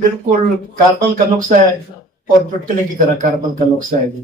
بالکل کاربن کا نقصہ ہے اور چٹکلے کی طرح کاربن کا نقصہ ہے جی۔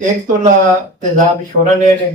1 تولہ تیزاب شورا لے لیں،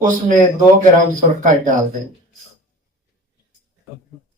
اس میں 2 گرام سرکہ ڈال دیں،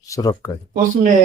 سرکہ اس میں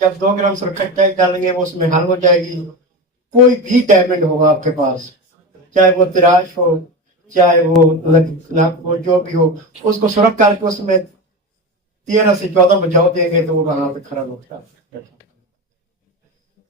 جب 2 گرام سرکہ ڈالیں گے وہ اس میں حل ہو جائے گی۔ کوئی بھی ڈائمنڈ ہوگا آپ کے پاس، چاہے وہ تراش ہو چاہے وہ ہو، جو بھی ہو، اس کو سرخ کر کے اس میں 13 سے 14 بجاؤ دیں گے تو وہ وہاں پہ کھڑا ہوتا ہے۔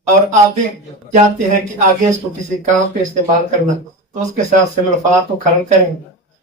اور آپ بھی چاہتے ہیں کہ آگے اس کو کسی کام پہ استعمال کرنا تو اس کے ساتھ سملفات کو کھڑا کریں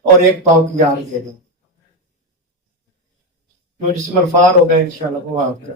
اور 1 پاؤ کی آگ دے دیں، جو جسم الفار ہوگا انشاءاللہ وہ آپ کا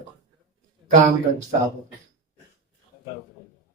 کام کا حساب ہوگا۔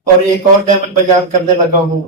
اور ایک اور ڈائمنڈ بیان کرنے لگا ہوں،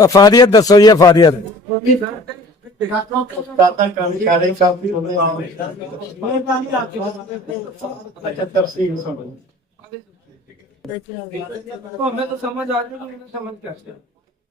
افادیت دسو جی، افادیت دادا کا اشارے کافی ہونے اچھا تفصیل سنو۔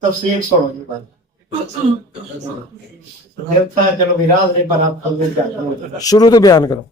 تفصیل سنو جی بات چلو میراث نہیں پر آپ پھل جاتے شروع تو بیان کرو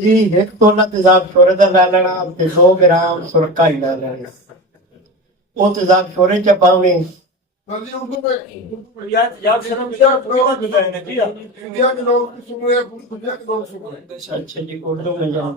جی۔ 1 تولہ تیزاب شورے دا لے لینا تے 2 گرام سرکہ ہی ڈال لینا۔ وہ تیزاب شورے چ پاویں، اچھا جی اردو میں جاؤ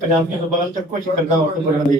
پنجابی تو بولن تک کوشش کرنا اردو بولنے دی۔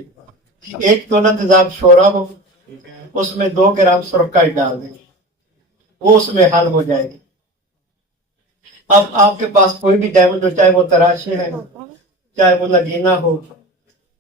1 تولہ تیزاب شورا ہو، اس میں 2 گرام سرکہ ہی ڈال دیں، وہ اس میں حل ہو جائے گی۔ اب آپ کے پاس کوئی بھی ڈائمنڈ ہو، چاہے وہ تراشے ہے چاہے وہ نگینہ ہو،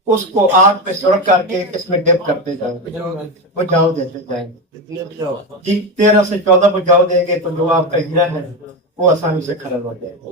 اس کو آگ پہ سرخ کر کے اس میں ڈپ کرتے جائیں گے، بجاؤ دیتے جائیں گے جی۔ 13 سے 14 بجاؤ دیں گے تو جو آپ کا ہیرا ہے وہ آسانی سے کھرل ہو جائے گا،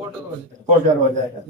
پاؤڈر ہو جائے گا۔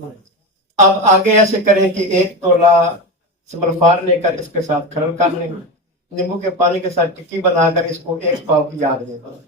اب آگے ایسے کریں کہ 1 تولہ سملفار لے کر اس کے ساتھ کھرل کر لیں، نیمبو کے پانی کے ساتھ ٹکی بنا کر اس کو 1 پاؤ کی آگ دے دیں۔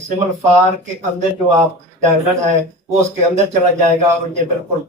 سملفار کے اندر جو آپ ڈائمنڈ ہے وہ اس کے اندر چلا جائے گا اور یہ بالکل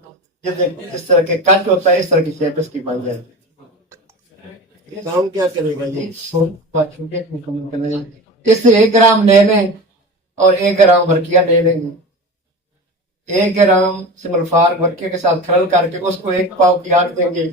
جس طرح کے کچ ہوتا ہے اس طرح کی شیپ اس کی بن جائے گی۔ کام کیا کرے گا جی؟ اس سے 1 گرام لے لیں اور 1 گرام ورقیہ لے لیں گے، 1 گرام سملفار ورقیہ کے ساتھ کھرل کر کے اس کو 1 پاؤ کی آگ دیں گے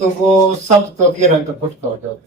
تو وہ سب توتیہ رنگ کا خشک ہو جائے گا۔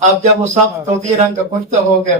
اب جب وہ سب توتیہ رنگ کا خشک ہو گیا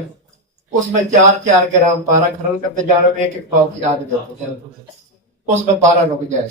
اس میں 4 گرام پارا کھرل کرتے جانا، 1 پاؤ کی آگ دیتے ہیں، اس میں پارا رک جائے۔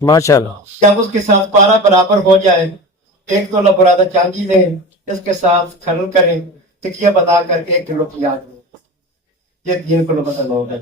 ماشاءاللہ جب اس کے ساتھ پارا برابر ہو جائے 1 تولہ برادہ چاندی لیں، اس کے ساتھ کھرل کریں، ٹکیا بنا کر 1 کلو کی آگ دیں، یہ 3 کلو بدل ہو گئے۔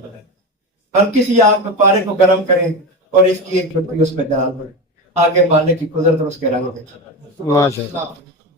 ہم کسی آگ میں پارے کو گرم کریں اور اس کی 1 چٹکی اس میں ڈال دیں، آگے مالے کی قدرت اور اس کے رنگ دیکھیں۔ ماشاءاللہ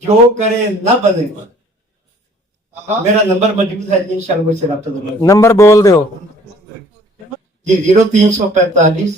جو کرے نہ بنے۔ میرا نمبر موجود ہے انشاءاللہ مجھ سے رابطہ ضرور۔ نمبر بول دیو جی 0345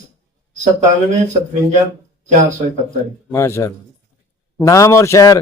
97 57 471۔ ماشاءاللہ نام اور شہر؟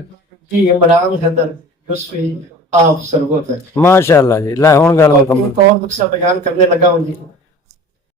جی عمران حیدر یوسفی آپ سرگوت ہے۔ ماشاءاللہ جی، لے ہون گل مکمل۔ ایک اور نقصہ بیان کرنے لگا ہوں جی۔